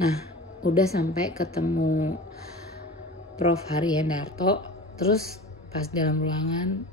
Nah udah sampai ketemu Prof. Haryandarto, terus pas dalam ruangan,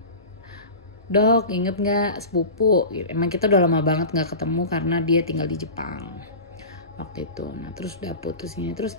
dok inget gak sepupu gitu. Emang kita udah lama banget gak ketemu karena dia tinggal di Jepang waktu itu. Nah terus udah putus ini, terus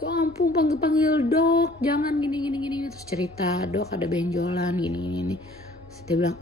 ya ampun panggil dok, jangan gini. Terus cerita, dok ada benjolan gini. Terus dia bilang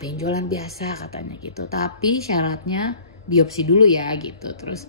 benjolan biasa katanya gitu, tapi syaratnya biopsi dulu ya gitu. Terus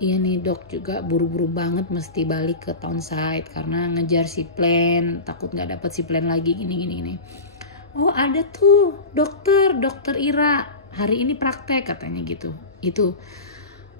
iya nih dok, juga buru-buru banget mesti balik ke townsite karena ngejar si plan, takut gak dapet si plan lagi gini. Oh ada tuh dokter Ira hari ini praktek katanya gitu. Itu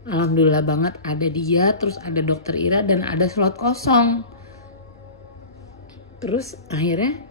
alhamdulillah banget ada dia, terus ada dokter Ira dan ada slot kosong. Terus akhirnya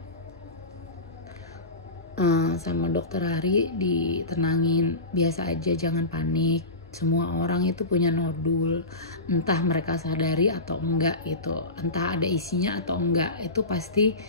sama dokter Hari ditenangin, biasa aja jangan panik. Semua orang itu punya nodul, entah mereka sadari atau enggak gitu, entah ada isinya atau enggak, itu pasti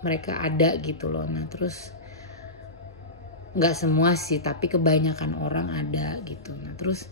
mereka ada gitu loh. Nah terus nggak semua sih, tapi kebanyakan orang ada gitu. Nah terus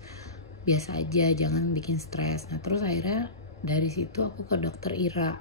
biasa aja, jangan bikin stres. Nah terus akhirnya dari situ aku ke dokter Ira,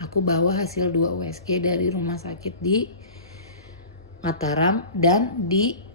aku bawa hasil 2 USG dari rumah sakit di Mataram dan di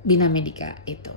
Bina Medica itu.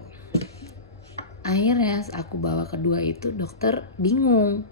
Akhirnya aku bawa kedua itu, dokter bingung,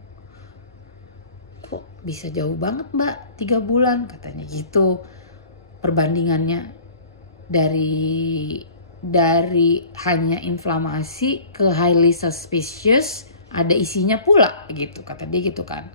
kok bisa jauh banget mbak 3 bulan katanya gitu perbandingannya dari hanya inflamasi ke highly suspicious ada isinya pula gitu, kata dia gitu kan.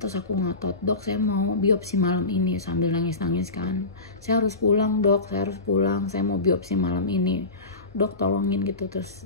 Terus aku ngotot, dok saya mau biopsi malam ini, sambil nangis kan, saya harus pulang dok, saya mau biopsi malam ini dok, tolongin gitu. Terus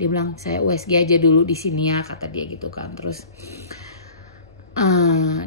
dia bilang saya USG aja dulu di sini ya, kata dia gitu kan. Terus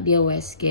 dia USG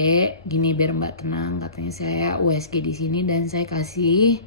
gini biar mbak tenang, katanya saya USG di sini dan saya kasih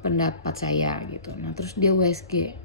pendapat saya gitu. Nah terus dia USG,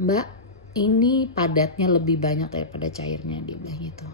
mbak ini padatnya lebih banyak daripada cairnya, dia bilang gitu.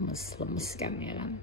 Udah lemes kan ya kan,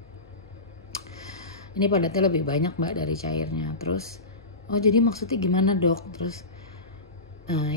ini padatnya lebih banyak mbak dari cairnya. Terus oh jadi maksudnya gimana dok? Terus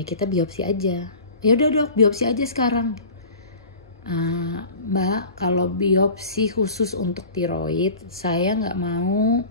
kita biopsi aja. Ya udah dok, biopsi aja sekarang. Mbak kalau biopsi khusus untuk tiroid saya nggak mau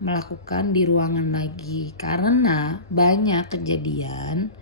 melakukan di ruangan lagi karena banyak kejadian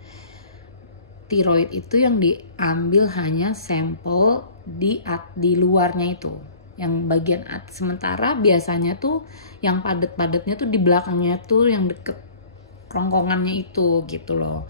tiroid itu yang diambil hanya sampel di luarnya itu, yang bagian atas. Sementara biasanya tuh yang padat-padatnya tuh di belakangnya tuh, yang deket kerongkongannya itu gitu loh.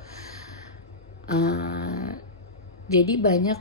Jadi banyak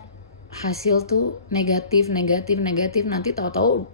hasil tuh negatif, nanti tahu-tahu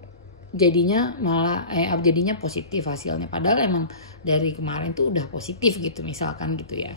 jadinya malah jadinya positif hasilnya, padahal emang dari kemarin tuh udah positif gitu misalkan gitu ya.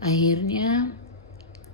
Akhirnya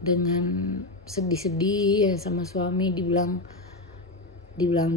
dengan sedih-sedih ya sama suami dibilang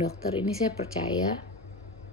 dokter ini saya percaya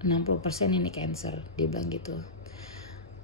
60% ini cancer, dia bilang gitu.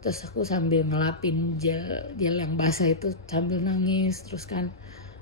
Terus aku sambil ngelapin gel yang basah itu sambil nangis. Terus kan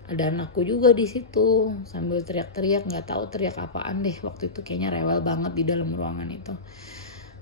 ada anakku juga di situ sambil teriak-teriak, nggak tahu teriak apaan deh waktu itu, kayaknya rewel banget di dalam ruangan itu.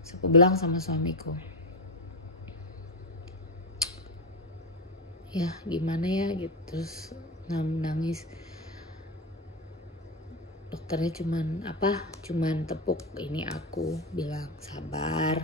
Terus aku bilang sama suamiku, ya gimana ya gitu. Terus nangis, dokternya cuman tepuk ini aku, bilang sabar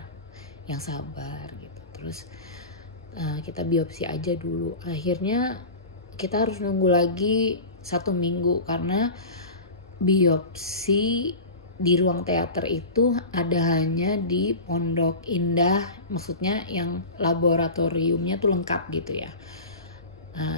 gitu. Terus kita biopsi aja dulu. Akhirnya kita harus nunggu lagi 1 minggu karena biopsi di ruang teater itu ada hanya di Pondok Indah, maksudnya yang laboratoriumnya tuh lengkap gitu ya.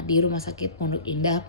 Di rumah sakit Pondok Indah,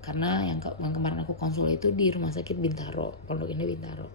karena yang kemarin aku konsul itu di rumah sakit Bintaro, Pondok Indah Bintaro.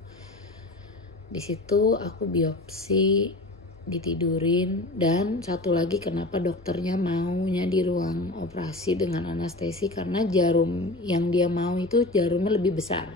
Di situ aku biopsi, ditidurin, dan satu lagi kenapa dokternya maunya di ruang operasi dengan anestesi karena jarum yang dia mau itu jarumnya lebih besar,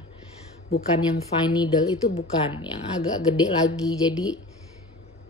bukan yang fine needle itu, bukan yang agak gede lagi. Jadi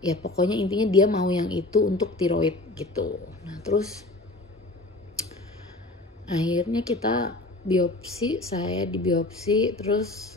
ya pokoknya intinya dia mau yang itu untuk tiroid gitu. Nah terus akhirnya kita biopsi, saya dibiopsi, terus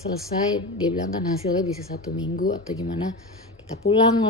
selesai dia bilang kan hasilnya bisa 1 minggu atau gimana, kita pulang.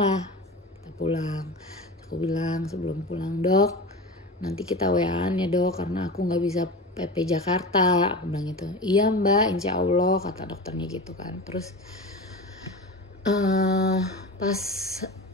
aku bilang sebelum pulang, "Dok, nanti kita WA-an ya dok, karena aku nggak bisa PP Jakarta," aku bilang gitu. "Iya mbak, insya Allah," kata dokternya gitu kan. Terus pas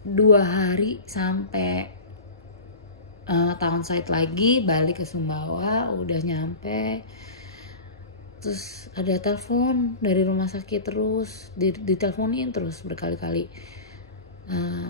2 hari sampai townside lagi, balik ke Sumbawa, udah nyampe, terus ada telepon dari rumah sakit, terus diteleponin terus berkali-kali.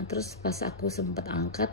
Terus pas aku sempat angkat,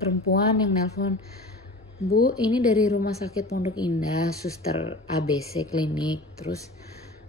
perempuan yang nelpon, "Bu, ini dari rumah sakit Pondok Indah, suster ABC klinik." Terus,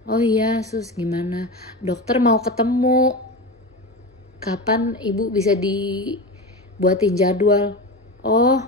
"Oh iya sus, gimana? Dokter mau ketemu. Kapan ibu bisa dibuatin jadwal?" "Oh,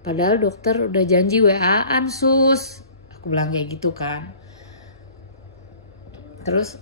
padahal dokter udah janji WA-an sus," aku bilang kayak gitu kan. Terus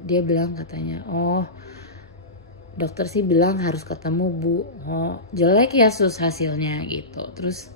dia bilang katanya, "Oh, dokter sih bilang harus ketemu bu." "Oh, jelek ya sus hasilnya," gitu. Terus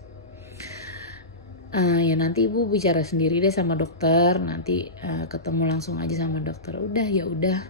ya nanti ibu bicara sendiri deh sama dokter, nanti ketemu langsung aja sama dokter. Udah ya udah.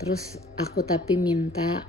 Terus aku tapi minta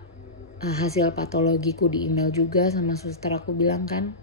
hasil patologiku di email juga sama suster. Aku bilang kan,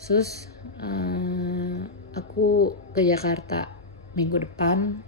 "Sus, aku ke Jakarta minggu depan,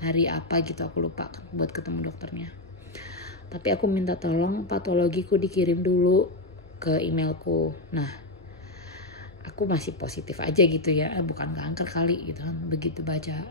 hari apa gitu aku lupa buat ketemu dokternya. Tapi aku minta tolong patologiku dikirim dulu ke emailku." Nah, aku masih positif aja gitu ya, bukan kanker kali gitu kan. Begitu baca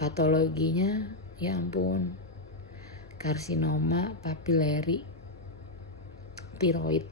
patologinya, ya ampun, karsinoma papillary tiroid.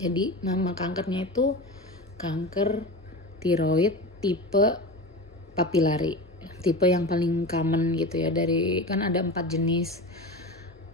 Jadi nama kankernya itu kanker tiroid tipe papillary, tipe yang paling common gitu ya. Dari kan ada 4 jenis,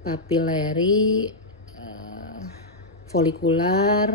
papillary, folikular,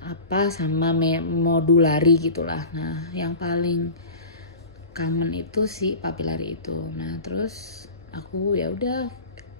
apa sama modulari gitulah. Nah, yang paling common itu si papillary itu. Nah, terus aku ya udah,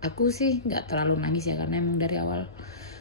aku sih nggak terlalu nangis ya, karena emang dari awal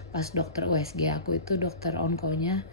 pas dokter USG aku itu, dokter onkonya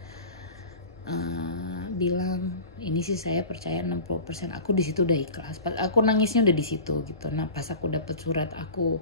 bilang ini sih saya percaya 60%. Aku di situ udah ikhlas. Aku nangisnya udah di situ gitu. Nah, pas aku dapet surat aku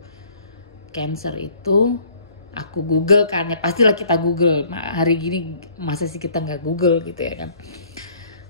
cancer itu, aku Google kan, ya pastilah kita Google. Nah, hari gini masa sih kita nggak Google gitu ya kan.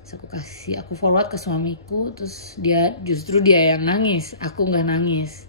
Terus aku forward ke suamiku, terus justru dia yang nangis, aku nggak nangis.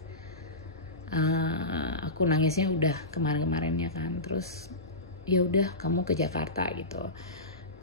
Aku nangisnya udah kemarin ya kan. Terus ya udah, kamu ke Jakarta gitu,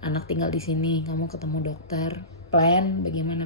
anak tinggal di sini, kamu ketemu dokter, plan bagaimana.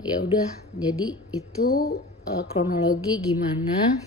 Ya udah, jadi itu kronologi gimana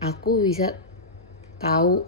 aku bisa tahu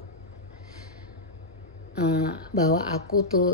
bahwa aku tuh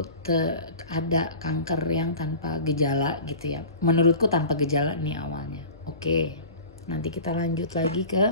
ada kanker yang tanpa gejala gitu ya. Menurutku tanpa gejala nih awalnya. Oke, nanti kita lanjut lagi ke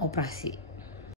operasi.